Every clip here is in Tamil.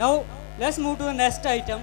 Now let's move to the next item.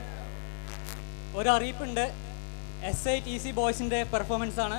ഒരു അറിയിപ്പുണ്ട്. SITC ബോയ്സിൻ്റെ പെർഫോമൻസ് ആണ്.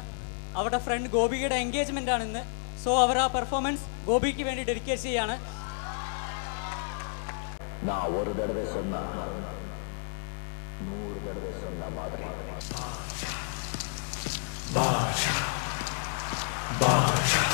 അവരുടെ ഫ്രണ്ട് ഗോപികയുടെ എൻഗേജ്മെൻ്റ് ആണ് ഇന്ന്. സോ അവർ ആ പെർഫോമൻസ് ഗോപിക്ക് വേണ്ടി ഡെഡിക്കേറ്റ് ചെയ്യാണ്. நான் ஒரு தடவை சொன்னா 100 தடவை சொன்ன மாதிரி. பாஷா பாஷா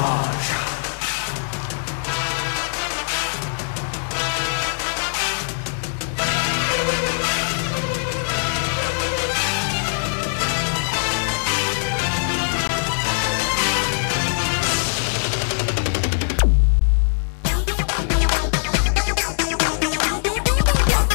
பாஷா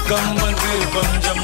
கம்மந்து கொஞ்சம்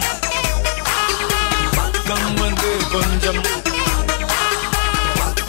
கம்மந்து கொஞ்சம்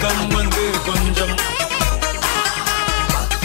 கம்மந்து கொஞ்சம்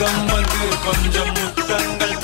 கம்மந்து கொஞ்சம் முத்தங்கள்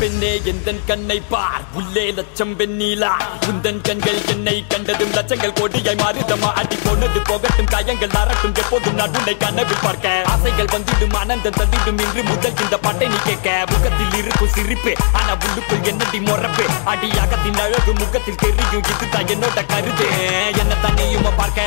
பெண்ணே எந்தன் கண்ணை பார் உள்ளே லட்சம் வெண்ணீலா உந்தன் கண்கள் என்னை கண்டதும் லட்சங்கள் கோடியாய் மாறுதமா அடி போனது போகட்டும் காயங்கள் நாரட்டும் எப்போதும் நான் உன்னை கனவில் பார்க்க ஆசைகள் வந்திடும் ஆனந்தம் தந்திடும் இன்று முதல் இந்த பாட்டை நீ கேட்க முகத்தில் இருக்கும் சிரிப்பு ஆனா உள்ளுக்குள் என்னடி மொறப்பு அடியாகத்தின் அழகு முகத்தில் தெரியும் இதுதான் என்னோட கருத்து என்ன தண்ணியுமா பார்க்க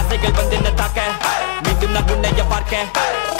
ஆசைகள் வந்து என்ன தாக்க மீண்டும் நான் உன்னைய பார்க்க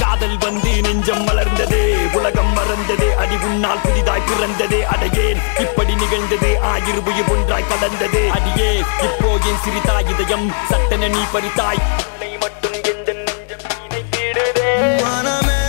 காதல் வந்து நெஞ்சம் மலர்ந்தது உலகம் மறந்தது அடி உன்னால் புதிதாய் பிறந்தது அடையேன் இப்படி நிகழ்ந்தது ஆயிரம் உயிர் ஒன்றாய் கலந்தது அடியே இப்போ என் சிறிதாய் இதயம் சட்டென நீ பறித்தாய் உன்னை மட்டும் எந்த நெஞ்சம் நினைத்திடுதே மனமே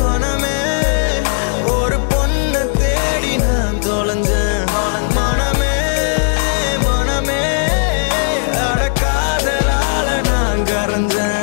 மனமே ஒரு பொண்ணு தேடி நான் தொலைஞ்சேன் மனமே மனமே அடக்காதலால நான் கரைஞ்சேன்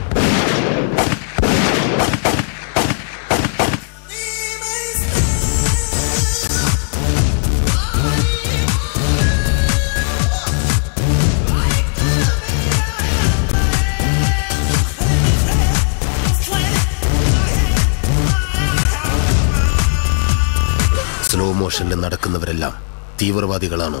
സ്ലോ മോഷനിൽ നടക്കുന്നവരെല്ലാം തീവ്രവാദികളാണോ?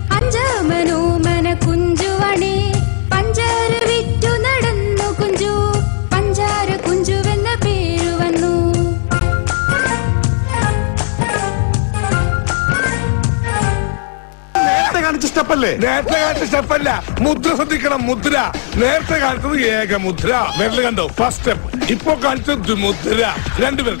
നേരത്തെ കാലത്ത് സ്റ്റെപ്പല്ല, മുദ്ര ശ്രദ്ധിക്കണം. മുദ്ര നേരത്തെ കാലത്തത് ഏക മുദ്ര, വിരൽ കണ്ടോ? First step. ഇപ്പൊ കാണിച്ചത് മുദ്ര, രണ്ടുപേരും.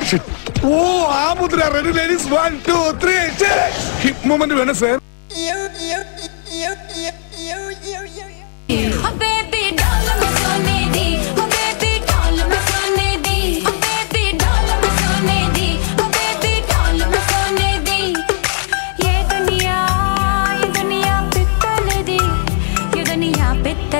ഓ, ആ മുദ്ര. റെഡി ലേഡീസ്, 1 2 3 ഹിപ്പ് മൂവ്മെന്റ് വേണം സർ.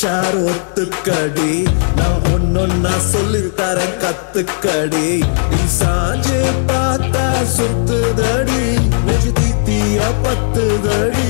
சார் ஒத்துக்கடி நான் ஒன்னொன்னா சொல்லித்தரேன் கத்துக்கடி நீ சாஞ்சு பார்த்தா சுத்துதடி நெஞ்சு தீத்தியா பத்துதடி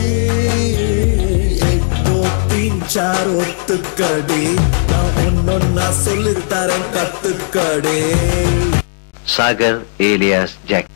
சார் ஒத்துக்கடி நான் ஒன்னொன்னா சொல்லித்தரேன் கத்துக்கடி Sagar alias Jack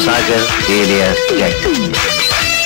Sagar alias Jack.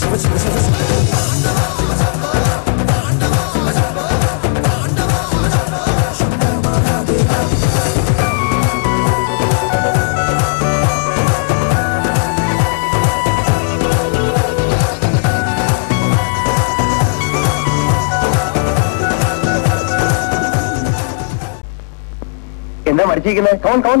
എന്താ മടിച്ചിരിക്കുന്നത്? കൗൺ കൗൺ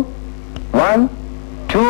1 2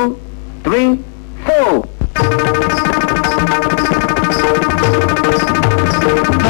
3 4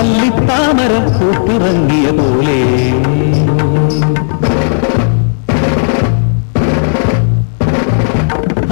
അല്ലിത്താമര പൂത്തിറങ്ങിയ പോലെ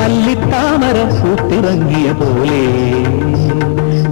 അല്ലിത്താമര പൂത്തിറങ്ങിയ പോലെ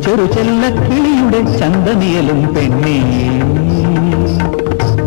ചെറുചെല്ലക്കിളിയുടെ ചന്തനിയലും പെണ്ണേ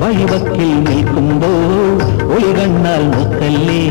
വഴിവക്കിൽ നിൽക്കുമ്പോൾ ഒളികണ്ണാൽ നോക്കല്ലേ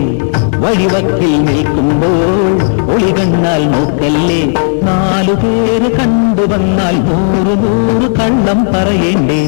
വഴിവക്കിൽ നിൽക്കുമ്പോൾ ഒളികണ്ണാൽ നോക്കല്ലേ 4 പേര് കണ്ടുവന്നാൽ 100 കള്ളം പറയേണ്ടേ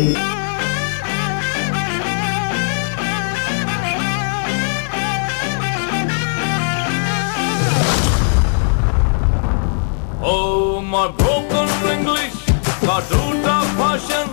Oh, my broken English got root of passion,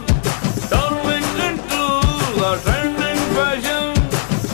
turning into the trending fashion.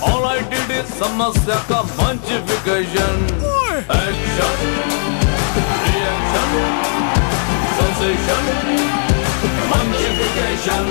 All I did is samasya ka munchification. Action, reaction, sensation, munchification.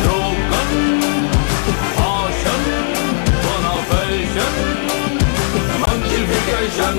Broken, passion, bonafation, munchification.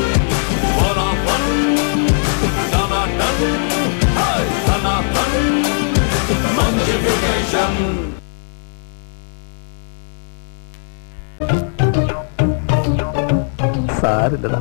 Bonafan, Danadan, hey, Danadan, munchification. സാരില്ലടാ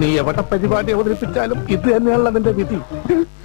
നീ എവിടെ പരിപാടി അവതരിപ്പിച്ചാലും ഇത് തന്നെയാണല്ലോ നിന്റെ വിധി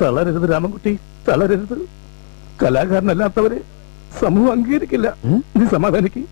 തളരരുത് രാമൻകുട്ടി തളരരുത് കലാകാരനല്ലാത്തവരെ സമൂഹം അംഗീകരിക്കില്ല നീ സമാധാനിക്ക്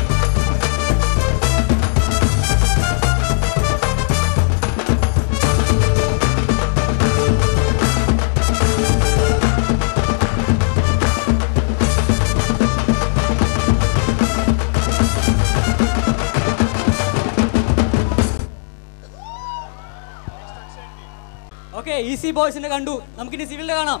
Okay, EC boys in the Gandu. Namkini civil ganam.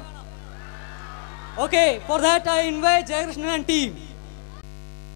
Okay, for that I invite Jayakrishnan and team.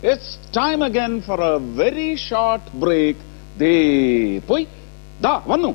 It's time again for a very short break. De poi da vannu.